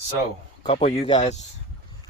So, a couple of you guys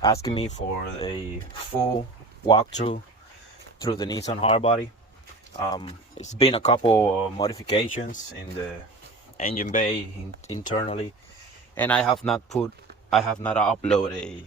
asking me for a full walkthrough through the Nissan hardbody. It's been a couple of modifications in the engine bay internally, and I have not uploaded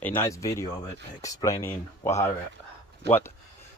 a nice video of it explaining what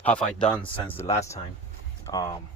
have I done since the last time. Um,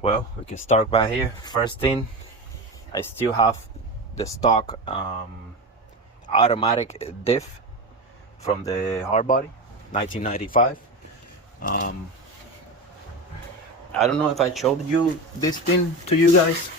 well, we can start by here. First thing, I still have the stock automatic diff from the hardbody 1995. I don't know if I showed you this thing to you guys.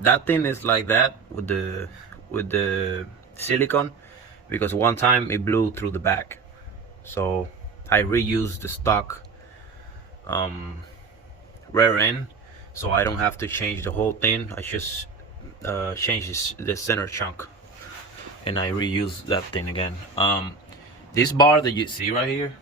That thing is like that with the silicone, because one time it blew through the back, so I reused the stock rear end, so I don't have to change the whole thing. I just change the center chunk and I reuse that thing again. This bar that you see right here,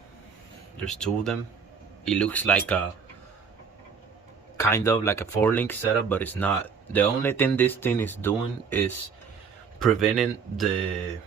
there's two of them. It looks like a kind of like a 4-link setup, but it's not. The only thing this thing is doing is preventing the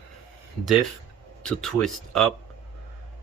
diff to twist up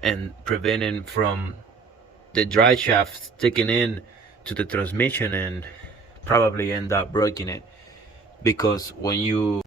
and preventing from the drive shaft sticking in to the transmission and probably end up breaking it. Because when you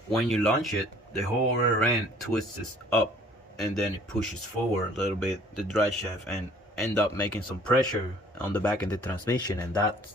launch it, the whole rear end twists up and then it pushes forward a little bit the drive shaft and end up making some pressure on the back of the transmission, and that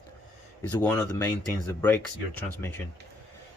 is one of the main things that breaks your transmission.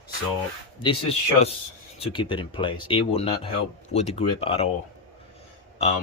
So this is just to keep it in place. It will not help with the grip at all.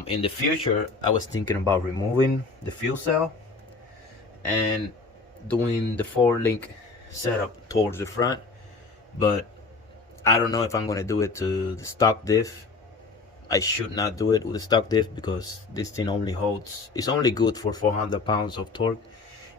In the future, I was thinking about removing the fuel cell and doing the 4-link setup towards the front, but I don't know if I'm gonna do it to the stock diff. I should not do it with the stock diff because this thing it's only good for 400 pounds of torque,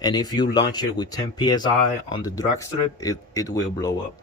and if you launch it with 10 psi on the drag strip, it will blow up.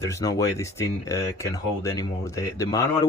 There's no way this thing can hold anymore. The manual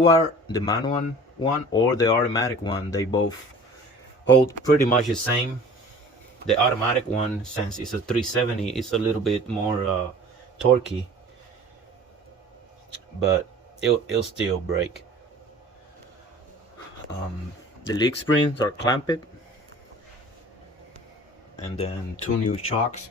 one or the automatic one, they both hold pretty much the same. The automatic one, since it's a 370, it's a little bit more torquey, but it'll still break. The leak springs are clamped, and then 2 new shocks.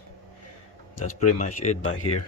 That's pretty much it back here.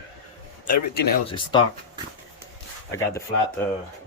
Everything else is stock. I got the flat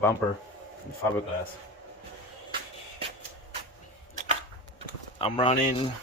bumper in fiberglass. I'm running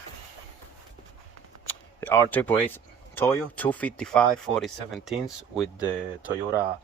the R888 Toyo 255 40/17 with the Toyota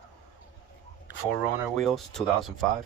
4Runner wheels 2005.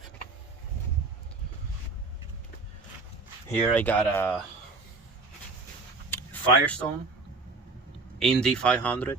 Here I got a Firestone Indy 500.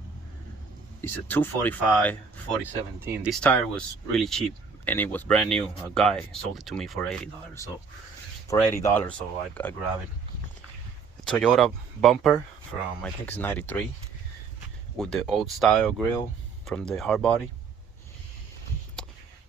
It's a 245 40/17. This tire was really cheap and it was brand new. A guy sold it to me for $80, so I grabbed it. The Toyota bumper from, I think it's 93, with the old style grill from the hardbody.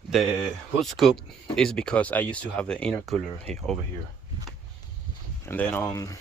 The hood scoop is because I used to have the intercooler over here. And then on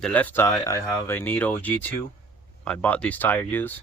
the left side, I have a Nitto G2. I bought this tire used.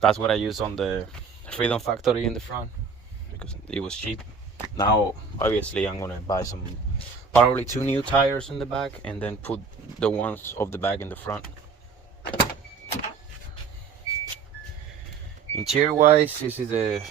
That's what I use on the Freedom Factory in the front because it was cheap. Now, obviously, I'm gonna buy probably 2 new tires in the back and then put the ones of the back in the front. Interior wise, this is the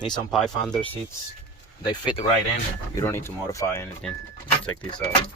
Nissan Pathfinder seats. They fit right in. You don't need to modify anything. Check this out.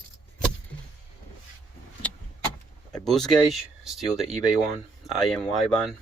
A boost gauge, still the eBay one. IM wideband.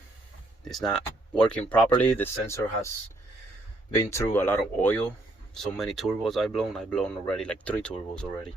It's not working properly. The sensor has been through a lot of oil. So many turbos I've blown already, like 3 turbos already.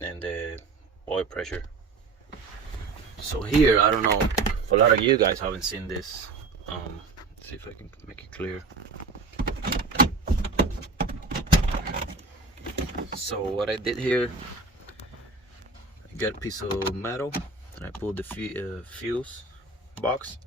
And the oil pressure. So here, I don't know if a lot of you guys haven't seen this. Let's see if I can make it clear. So what I did here, I got a piece of metal and I pulled the fuse box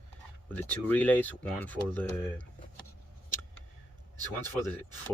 with the 2 relays. One's for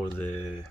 the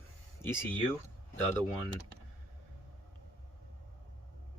ECU, the other one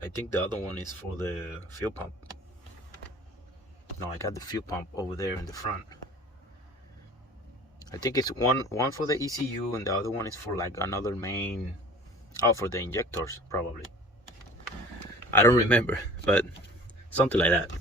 I think the other one is for the fuel pump. No, I got the fuel pump over there in the front. I think it's one for the ECU and the other one is for like another main. Oh, for the injectors probably. I don't remember, but something like that.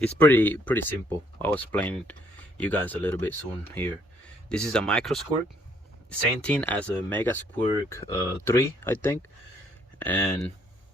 It's pretty simple. I'll explain you guys a little bit soon here. This is a micro squirt, same thing as a mega squirt 3, I think, and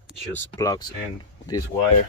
it just plugs in this wire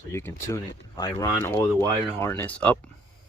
so you can tune it. I run all the wiring harness up.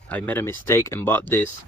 I made a mistake and bought this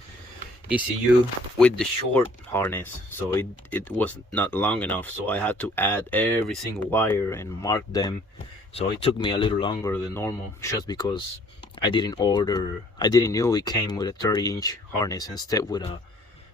ECU with the short harness, so it was not long enough, so I had to add every single wire and mark them. So it took me a little longer than normal, just because I didn't know it came with a 30-inch harness instead with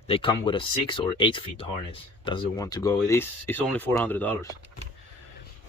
they come with a 6 or 8 feet harness. That's the one to go with. It's only $400,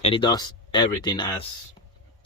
and it does everything as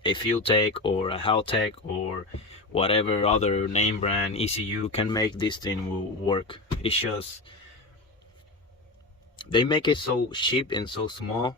a Fuel Tech or a Haltech or whatever other name brand ECU can make. This thing will work. It's just they make it so cheap and so small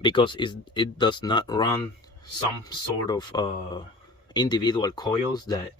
because it does not run some sort of individual coils that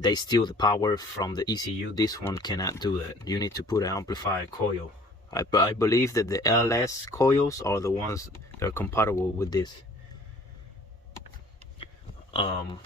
they steal the power from the ECU. This one cannot do that. You need to put an amplifier coil. I believe that the LS coils are the ones that are compatible with this. Oh,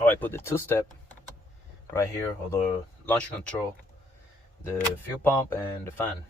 I put the 2-step right here, or the launch control, the fuel pump and the fan.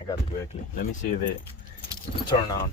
I got it directly. Let me see if it turn on.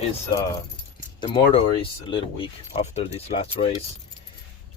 It's the motor is a little weak after this last race.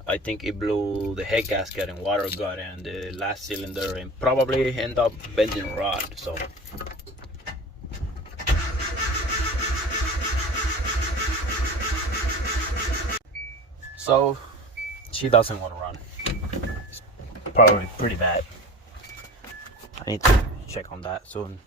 I think it blew the head gasket and water got in the last cylinder and probably end up bending rod. So she doesn't want to run. It's probably pretty bad. I need to check on that soon.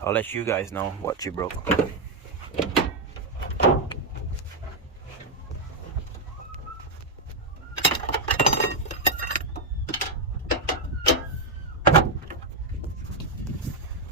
I'll let you guys know what she broke.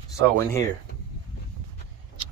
So in here,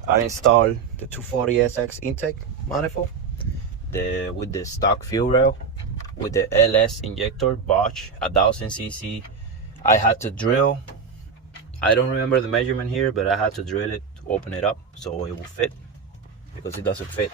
I installed the 240SX intake manifold, with the stock fuel rail, with the LS injector, Bosch, 1000cc. I had to drill, I don't remember the measurement here, but I had to drill it, open it up so it will fit, because it doesn't fit.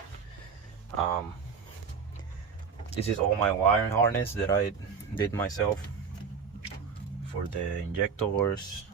This is all my wiring harness that I did myself for the injectors,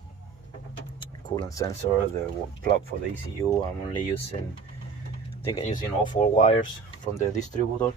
coolant sensor, the plug for the ECU. I'm only using, I think I'm using all 4 wires from the distributor.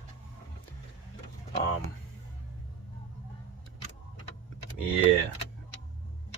Yeah,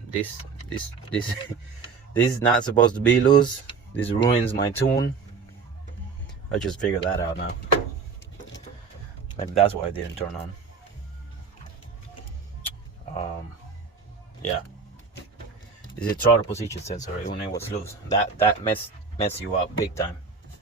this this is not supposed to be loose. This ruins my tune. I just figured that out now. Maybe that's why it didn't turn on. Yeah, this is a throttle position sensor. When it was loose, that mess you up big time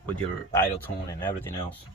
with your idle tune and everything else.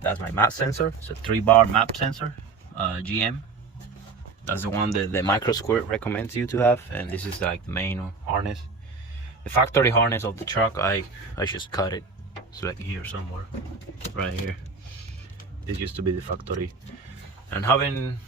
That's my map sensor. It's a 3-bar map sensor, GM. That's the one that the micro squirt recommends you to have, and this is like the main harness. The factory harness of the truck, I just cut it. It's like here somewhere, right here. This used to be the factory. And having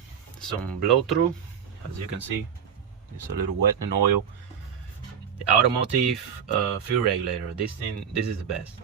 some blow through, as you can see, it's a little wet in oil. The automotive fuel regulator. This is the best.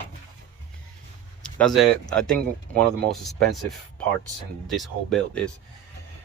That's I think one of the most expensive parts in this whole build is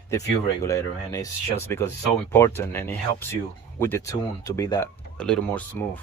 the fuel regulator, and it's just because it's so important, and it helps you with the tune to be that a little more smooth,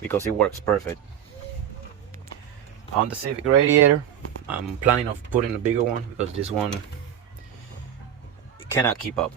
because it works perfect. On the Civic radiator, I'm planning of putting a bigger one because this one cannot keep up.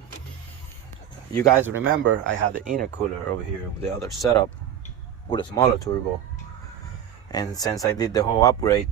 You guys remember I had the intercooler over here with the other setup with a smaller turbo, and since I did the whole upgrade,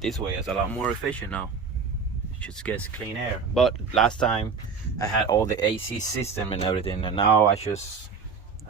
this way is a lot more efficient now. It just gets clean air. But last time I had all the AC system and everything, and now I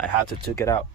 had to take it out.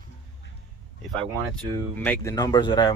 If I wanted to make the numbers that I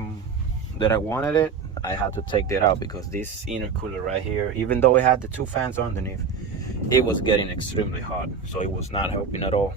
wanted it, I had to take that out because this intercooler right here, even though it had the 2 fans underneath, it was getting extremely hot, so it was not helping at all.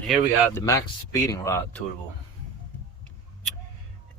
Here we got the max speeding rod turbo.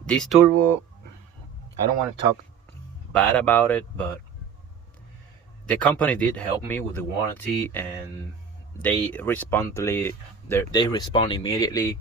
This turbo, I don't want to talk bad about it, but the company did help me with the warranty, and they respond immediately.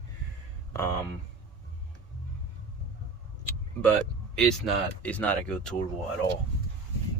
But it's not a good turbo at all.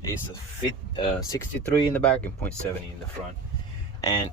It's a 63 in the back and 0.70 in the front. And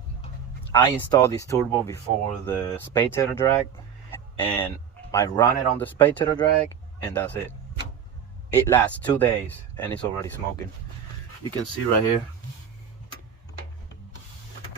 I installed this turbo before the spectator drag, and I run it on the spectator drag, and that's it. It lasts 2 days and it's already smoking. You can see right here,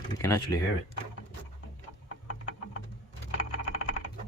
you can actually hear it.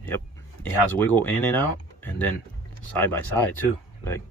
Yep, it has wiggle in and out, and then side by side too, like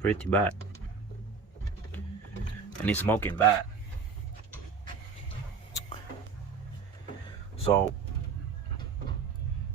pretty bad. And it's smoking bad. So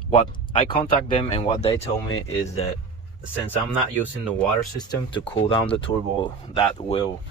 what I contact them, and what they told me is that since I'm not using the water system to cool down the turbo, that will,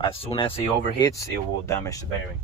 as soon as it overheats, it will damage the bearing.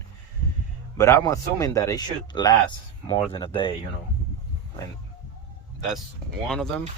But I'm assuming that it should last more than a day, you know. And that's one of them,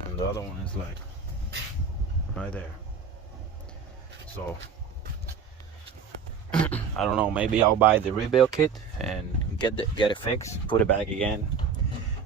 and the other one is like right there. So I don't know, maybe I'll buy the rebuild kit and get it fixed, put it back again.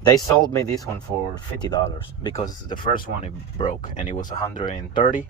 They sold me this one for $50 because the first one it broke and it was $130,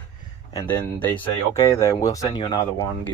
and then they say, okay, then we'll send you another one,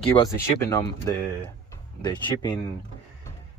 give us the shipping the shipping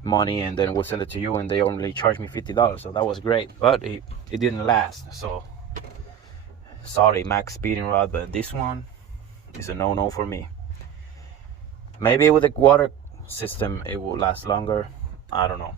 money, and then we'll send it to you, and they only charged me $50. So that was great, but it didn't last. So sorry, max speeding rod, but this one is a no-no for me. Maybe with the water system it will last longer, I don't know.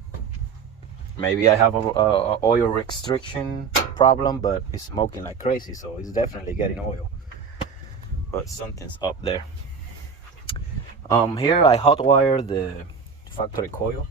Maybe I have a oil restriction problem, but it's smoking like crazy, so it's definitely getting oil. But something's up there. Here I hot wire the factory coil.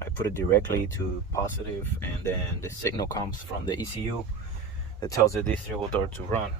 I put it directly to positive, and then the signal comes from the ECU that tells the distributor to run.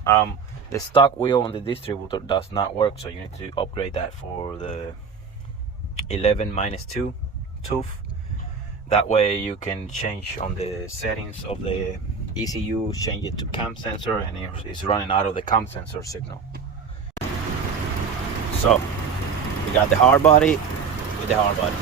The stock wheel on the distributor does not work, so you need to upgrade that for the 11-2 tooth. That way you can change on the settings of the ECU, change it to cam sensor, and it's running out of the cam sensor signal. So we got the hard body with the hard body.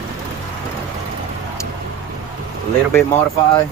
A little bit modified,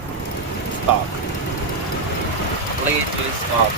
stock. Completely stock.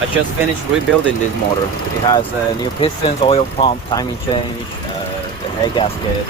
I just finished rebuilding this motor. It has new pistons, oil pump, timing change, the head gasket.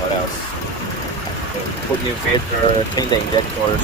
What else? Put new filter, clean the injectors,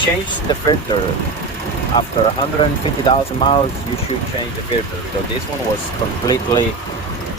change the filter. After 150,000 miles, you should change the filter, because this one was completely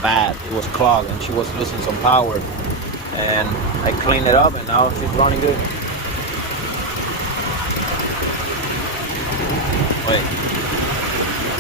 bad. It was clogged and she was losing some power. And I cleaned it up, and now she's running good. Wait,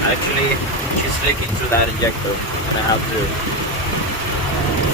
actually she's leaking through that injector, and I have to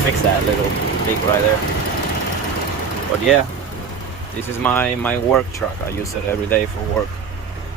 fix that little leak right there. But yeah, this is my work truck. I use it every day for work.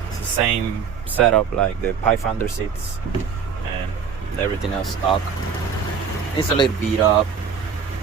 It's the same setup like the Pathfinder seats and everything else stock. It's a little beat up.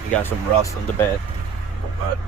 You got some rust on the bed, but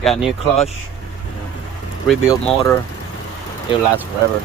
got new clutch, rebuilt motor. It'll last forever.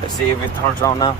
Let's see if it turns on now.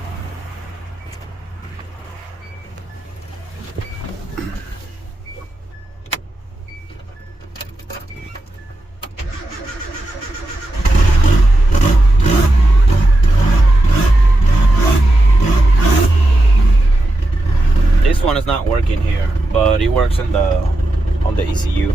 This one is not working here, but it works on the ECU,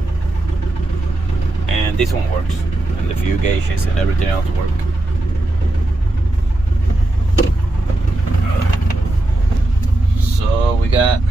and this one works, and the fuel gauges and everything else work. So we got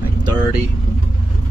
like 30.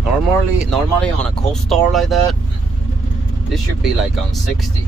Normally on a cold start like that, this should be like on 60,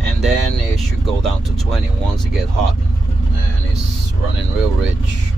and then it should go down to 20 once it gets hot, and it's running real rich.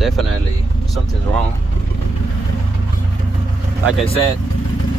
definitely something's wrong. Like I said,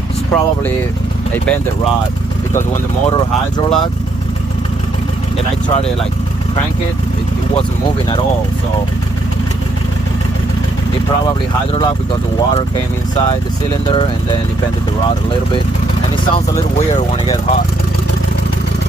it's probably a bended rod, because when the motor hydrolocked and I tried to like crank it, it wasn't moving at all. So it probably hydrolocked because the water came inside the cylinder, and then it bended the rod a little bit. And it sounds a little weird when it gets hot.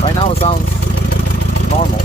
Right now it sounds normal.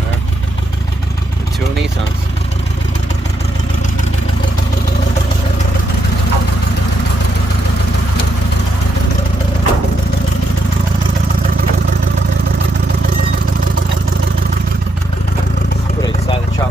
There. The two Nissans.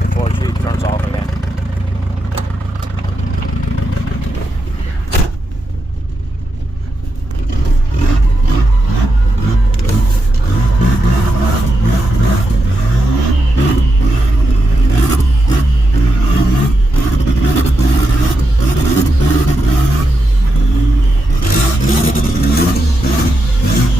Before it turns off again.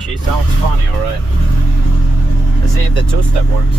She sounds funny, alright. Let's see if the two-step works.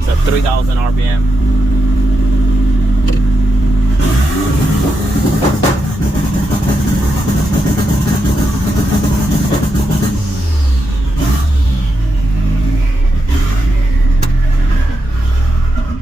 It's at 3,000 RPM.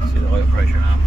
See the oil pressure now.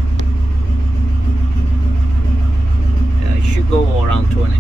Go around 20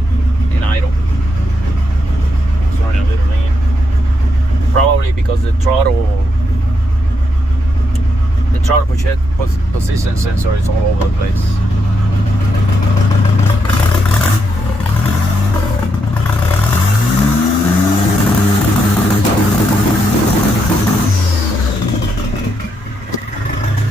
in idle. It's running a little lean. Probably because the throttle position sensor is all over the place.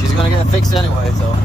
She's gonna get fixed anyway, so.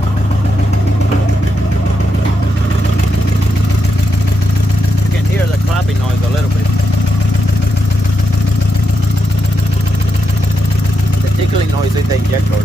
Hear the clapping noise a little bit. The tickling noise is the injector.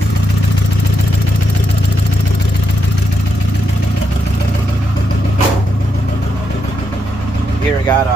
Here I got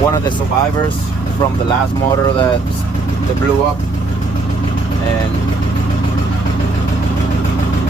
one of the survivors from the last motor that blew up, and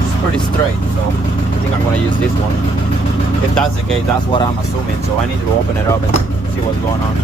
it's pretty straight, so I think I'm gonna use this one. If that's the case, that's what I'm assuming. So I need to open it up and see what's going on.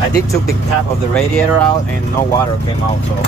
I did took the cap of the radiator out and no water came out, so.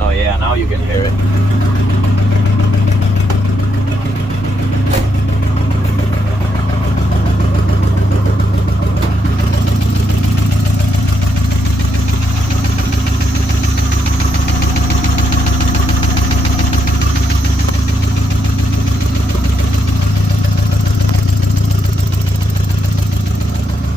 Oh yeah, now you can hear it.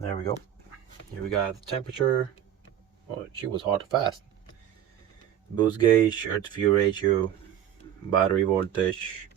There we go. Here we got the temperature. Oh, she was hot fast. Boost gauge, air to fuel ratio, battery voltage,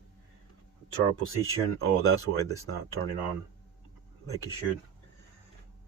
throttle position. Oh, that's why it's not turning on like it should.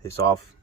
It's off.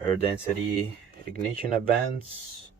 Air density, ignition advance,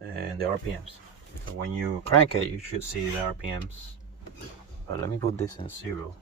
and the RPMs. So when you crank it, you should see the RPMs. But let me put this in 0.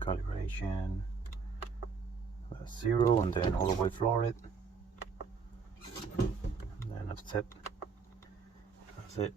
Calibration, 0, and then all the way floor it, and then offset. That's it.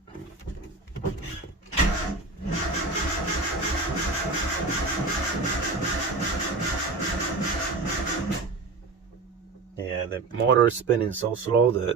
the motor is spinning so slow that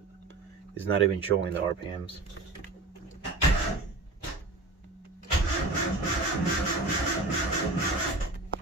it's not even showing the RPMs.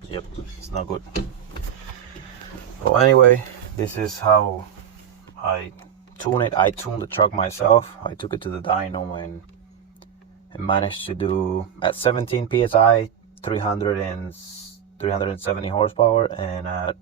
Yep, it's not good. Well, anyway, this is how I tune it. I tuned the truck myself. I took it to the dyno and managed to do at 17 psi 370 horsepower, and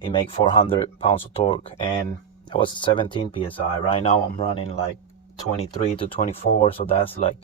it make 400 pounds of torque, and that was 17 psi. Right now I'm running like 23 to 24, so that's like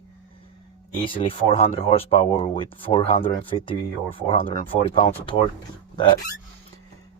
easily 400 horsepower with 450 or 440 pounds of torque. That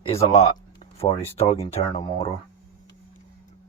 is a lot for this torque internal motor.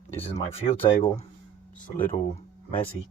This is my fuel table. It's a little messy.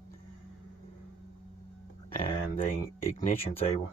And the ignition table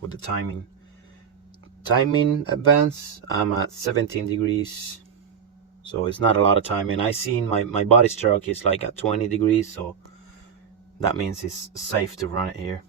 with the timing advance. I'm at 17 degrees, so it's not a lot of timing. I seen my body stroke is like at 20 degrees, so that means it's safe to run it here.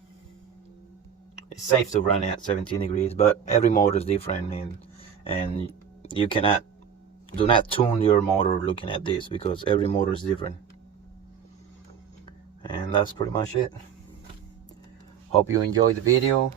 It's safe to run it at 17 degrees, but every motor is different, and you do not tune your motor looking at this, because every motor is different. And that's pretty much it. Hope you enjoyed the video.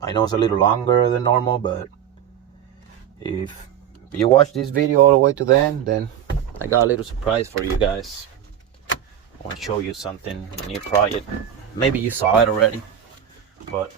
I know it's a little longer than normal, but if you watch this video all the way to the end, then I got a little surprise for you guys. I want to show you something when you try it. Maybe you saw it already, but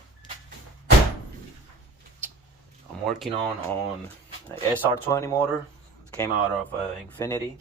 I'm working on the SR20 motor. It came out of Infinity,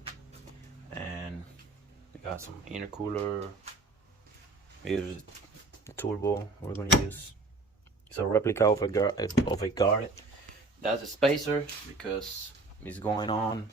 and we got some intercooler. Here's the turbo we're going to use. It's a replica of a Garrett. That's a spacer because it's going on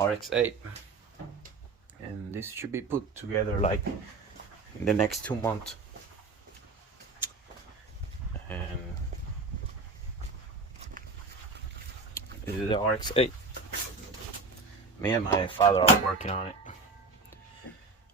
RX-8, and this should be put together like in the next 2 months. And this is the RX-8. Me and my father are working on it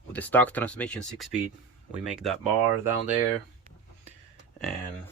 with the stock transmission 6-speed. We make that bar down there, and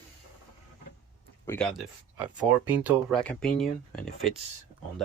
we got the 4 Pinto rack and pinion, and it fits on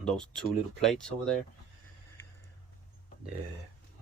those 2 little plates over there. The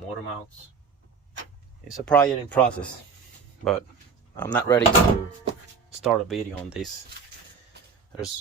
motor mounts. It's a project in process, but I'm not ready to start a video on this.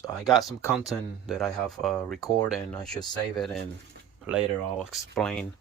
I got some content that I have recorded, and I should save it, and later I'll explain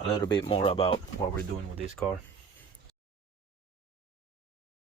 a little bit more about what we're doing with this car.